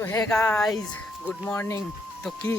So hey guys, good morning. তো কি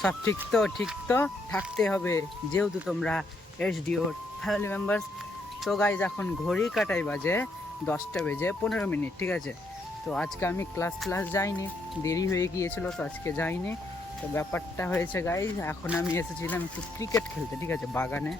সব ঠিক তো থাকতে হবে, যেহেতু তোমরা এসডিওর ফ্যামিলি মেম্বার্স। তো গাইজ এখন ঘড়ি কাটাই বাজে 10টা বেজে 15 মিনিট, ঠিক আছে। তো আজকে আমি ক্লাস যাইনি, দেরি হয়ে গিয়েছিল, তো আজকে যাইনি। তো ব্যাপারটা হয়েছে গাইজ, এখন আমি এসেছিলাম একটু ক্রিকেট খেলতে, ঠিক আছে, বাগানে।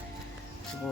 তো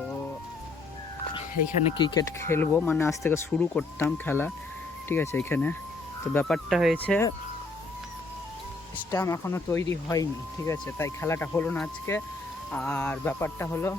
এইখানে ক্রিকেট খেলবো, মানে আজ থেকে শুরু করতাম খেলা, ঠিক আছে, এইখানে। তো ব্যাপারটা হয়েছে, স্ট্যাম্প এখনও তৈরি হয়নি, ঠিক আছে, তাই খেলাটা হলো না আজকে। আর ব্যাপারটা হলো,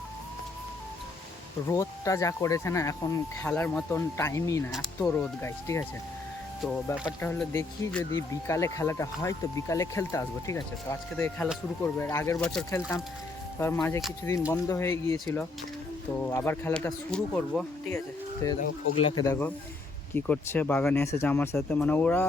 রোদটা যা করেছে না, এখন খেলার মতন টাইমই না, এত রোদ গাইস, ঠিক আছে। তো ব্যাপারটা হলো, দেখি যদি বিকালে খেলাটা হয় তো বিকালে খেলতে আসবো, ঠিক আছে। তো আজকে থেকে খেলা শুরু করবে। আর আগের বছর খেলতাম, তার মাঝে কিছুদিন বন্ধ হয়ে গিয়েছিল, তো আবার খেলাটা শুরু করব, ঠিক আছে। তো দেখো ফোগলাকে দেখো কি করছে, বাগানে এসেছে আমার সাথে, মানে ওরা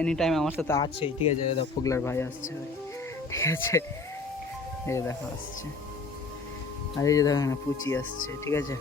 এনি টাইম আমার সাথে আছেই, ঠিক আছে। দেখো ফোগলার ভাই আসছে, ঠিক আছে, এই দেখো আসছে। আর এই যে দেখো না পুচি আসছে, ঠিক আছে।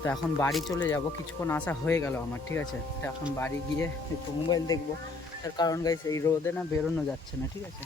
তো এখন বাড়ি চলে যাব, কিছুক্ষণ আসা হয়ে গেল আমার, ঠিক আছে। তো এখন বাড়ি গিয়ে একটু মোবাইল দেখবো, তার কারণ গাইস এই রোদে না বেরোনো যাচ্ছে না, ঠিক আছে।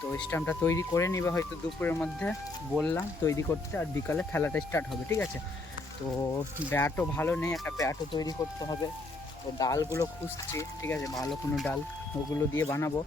তো স্ট্যাম্পটা তৈরি করে নিবে হয়তো দুপুরের মধ্যে, বললাম তৈরি করতে, আর বিকালে খেলাটা স্টার্ট হবে, ঠিক আছে। তো ব্যাটও ভালো নেই, একটা ব্যাটও তৈরি করতে হবে। তো ডালগুলো খুঁজছি, ঠিক আছে, ভালো কোনো ডাল ওগুলো দিয়ে বানাবো।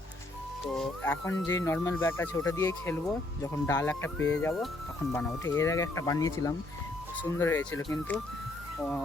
তো এখন যে নর্মাল ব্যাট আছে ওটা দিয়েই খেলবো, যখন ডাল একটা পেয়ে যাব তখন বানাবো, ঠিক। এর আগে একটা বানিয়েছিলাম, খুব সুন্দর হয়েছিল, কিন্তু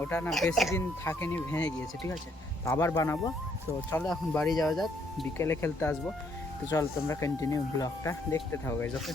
ওটা না বেশি দিন থাকেনি, ভেঙে গিয়েছে, ঠিক আছে। তো আবার বানাবো। তো চলো এখন বাড়ি যাওয়া যাক, বিকেলে খেলতে আসবো। তো চলো তোমরা কন্টিনিউ ব্লগটা দেখতে থাকো গাইজ, ওকে।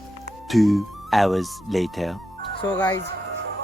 2 hours later. সো গাইজ,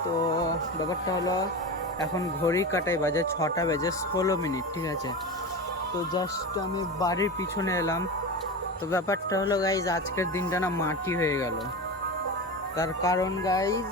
তো ব্যাপারটা হলো, এখন ঘড়ি কাটাই বাজে 6টা বেজে 16 মিনিট, ঠিক আছে। তো জাস্ট আমি বাড়ির পিছনে এলাম। তো ব্যাপারটা হলো গাইজ, আজকের দিনটা না মাটি হয়ে গেল। তার কারণ গাইজ,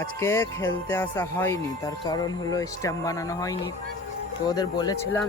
আজকে খেলতে আসা হয়নি, তার কারণ হলো স্ট্যাম্প বানানো হয়নি। তো ওদের বলেছিলাম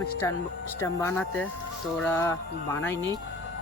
স্ট্যাম্প বানাতে, তো ওরা বানায়নি,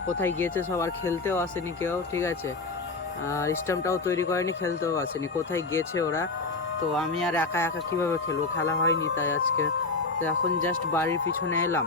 কোথায় গিয়েছে সব, আর খেলতেও আসেনি কেউ, ঠিক আছে। আর স্ট্যাম্পটাও তৈরি করেনি, খেলতেও আসেনি, কোথায় গিয়েছে ওরা। তো আমি আর একা একা কীভাবে খেলবো, খেলা হয়নি তাই আজকে। তো এখন জাস্ট বাড়ির পিছনে এলাম,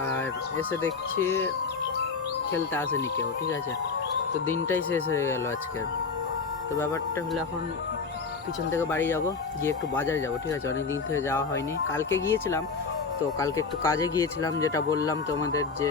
আর এসে দেখছি খেলতে আসেনি কেউ, ঠিক আছে। তো দিনটাই শেষ হয়ে গেল আজকের। তো ব্যাপারটা হলো, এখন পিছন থেকে বাড়ি যাব, গিয়ে একটু বাজার যাব, ঠিক আছে, অনেক দিন থেকে যাওয়া হয়নি। কালকে গিয়েছিলাম, তো কালকে একটু কাজে গিয়েছিলাম, যেটা বললাম তোমাদের যে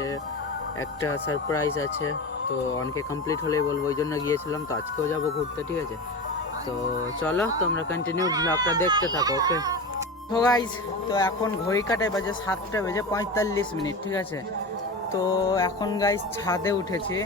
একটা সারপ্রাইজ আছে, তো অনেকে কমপ্লিট হলেই বলবো, ওই জন্য গিয়েছিলাম। তো আজকেও যাবো ঘুরতে, ঠিক আছে। তো চলো তোমরা কন্টিনিউ ব্লগটা দেখতে থাকো, ওকে। তো গাইজ, তো এখন ঘড়ি কাটায় বাজে 7টা বেজে 45 মিনিট, ঠিক আছে। তো এখন গাইজ ছাদে উঠেছি,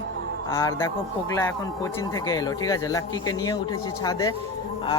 আর দেখো ফোকলা এখন কোচিং থেকে এলো, ঠিক আছে, লাক্কিকে নিয়ে উঠেছি ছাদে।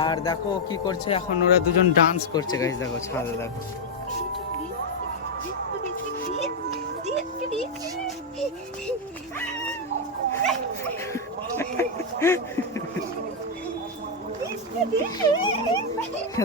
আর দেখো কি করছে, এখন ওরা দুজন ডান্স করছে গাইজ, দেখো ছাদে দেখো।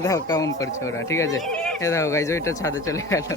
দেখো কেমন করছে ওরা, ঠিক আছে। এ দেখো গাইজ, ওইটা ছাদে চলে গেল।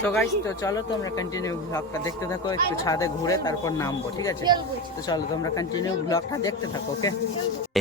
সো গাইস, তো চলো তোমরা কন্টিনিউ ব্লগটা দেখতে থাকো, একটু ছাদে ঘুরে তারপর নামবো, ঠিক আছে। তো চলো তোমরা কন্টিনিউ ব্লগটা দেখতে থাকো, ওকে।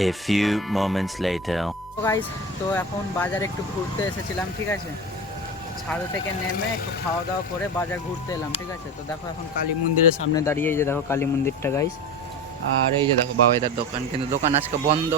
A few moments later. তো গাইস, তো এখন বাজারে একটু ঘুরতে এসেছিলাম, ঠিক আছে। ছাদ থেকে নেমে একটু খাওয়া দাওয়া করে বাজার ঘুরতে এলাম, ঠিক আছে। তো দেখো এখন কালী মন্দিরের সামনে দাঁড়িয়ে, এই যে দেখো কালী মন্দিরটা গাইস। আর এই যে দেখো বাবাইদার দোকান, কিন্তু দোকান আজকে বন্ধ,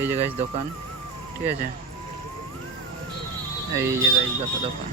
এই যে গাইস দোকান, ঠিক আছে। এই যে গাইস দেখো দোকান,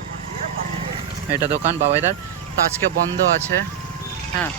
এটা দোকান বাবাইদার, তো আজকে বন্ধ আছে, হ্যাঁ।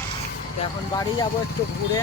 তো এখন বাড়ি যাব, একটু ঘুরে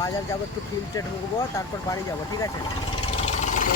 বাজার যাব, একটু ফিল্ডে ঢুকবো, তারপর বাড়ি যাব, ঠিক আছে। তো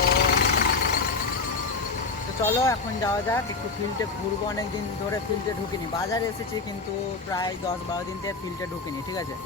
তো চলো এখন যাওয়া যাক, একটু ফিল্ডে ঘুরবো, অনেক দিন ধরে ফিল্ডে ঢুকিনি। বাজারে এসেছি কিন্তু প্রায় 10-12 দিন থেকে ফিল্ডে ঢুকিনি, ঠিক আছে।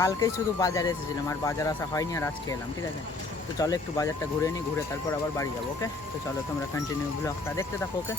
কালকেই শুধু বাজারে এসেছিলাম, আর বাজার আসা হয়নি, আর আজকে এলাম, ঠিক আছে। তো চলো একটু বাজারটা ঘুরে নিই, ঘুরে তারপর আবার বাড়ি যাবো, ওকে। তো চলো তোমরা কন্টিনিউ ব্লগটা দেখতে থাকো, ওকে।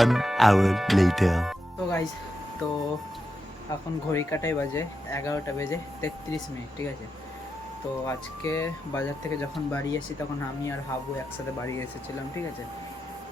1 hour later. তো গাইজ, তো এখন ঘড়ি কাটাই বাজে 11টা বেজে 33 মিনিট, ঠিক আছে। তো আজকে বাজার থেকে যখন বাড়ি এসেছি তখন আমি আর হাবু একসাথে বাড়ি এসেছিলাম, ঠিক আছে।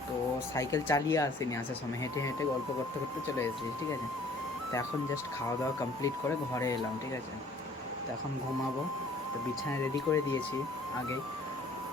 তো সাইকেল চালিয়ে আসিনি, আসার সময় হেঁটে হেঁটে গল্প করতে করতে চলে এসেছি, ঠিক আছে। তো এখন জাস্ট খাওয়া দাওয়া কমপ্লিট করে ঘরে এলাম, ঠিক আছে। তো এখন ঘুমাবো, তো বিছানায় রেডি করে দিয়েছি আগেই।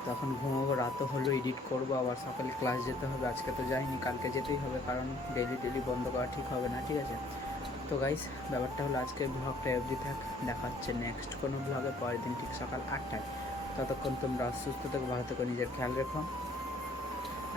তখন ঘুমাবো, রাতও হলো, এডিট করবো, আবার সকালে ক্লাস যেতে হবে। আজকে তো যাইনি, কালকে যেতেই হবে, কারণ ডেলি ডেলি বন্ধ করা ঠিক হবে না, ঠিক আছে? তো গাইস, ব্যাপারটা হলো আজকের ব্লগটা অবধি থাক। দেখা হচ্ছে নেক্সট কোনো ব্লগে পরের দিন ঠিক সকাল 8টায়। ততক্ষণ তোমরা সুস্থ থেকো, ভালো থেকো, নিজের খেয়াল রেখো।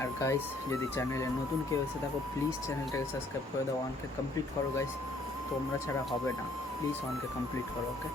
আর গাইস, যদি চ্যানেলে নতুন কেউ এসে থাকো, প্লিজ চ্যানেলটাকে সাবস্ক্রাইব করে দাও, ওয়ানকে কমপ্লিট করো গাইস, তোমরা ছাড়া হবে না, প্লিজ ওয়ানকে কমপ্লিট করো, ওকে?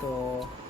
তো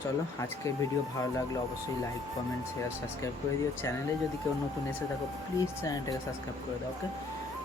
চলো, আজকের ভিডিও ভালো লাগলে অবশ্যই লাইক, কমেন্ট, শেয়ার, সাবস্ক্রাইব করে দিও। চ্যানেলে যদি কেউ নতুন এসে থাকো, প্লিজ চ্যানেলটাকে সাবস্ক্রাইব করে দাও, ওকে?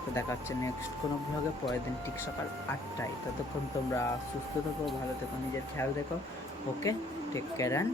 তো দেখা হচ্ছে নেক্সট কোনো ব্লগে পরের দিন ঠিক সকাল 8টায়। ততক্ষণ তোমরা সুস্থ থেকো, ভালো থেকো, নিজের খেয়াল রেখো, okay? Take care and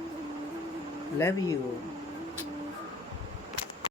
love you.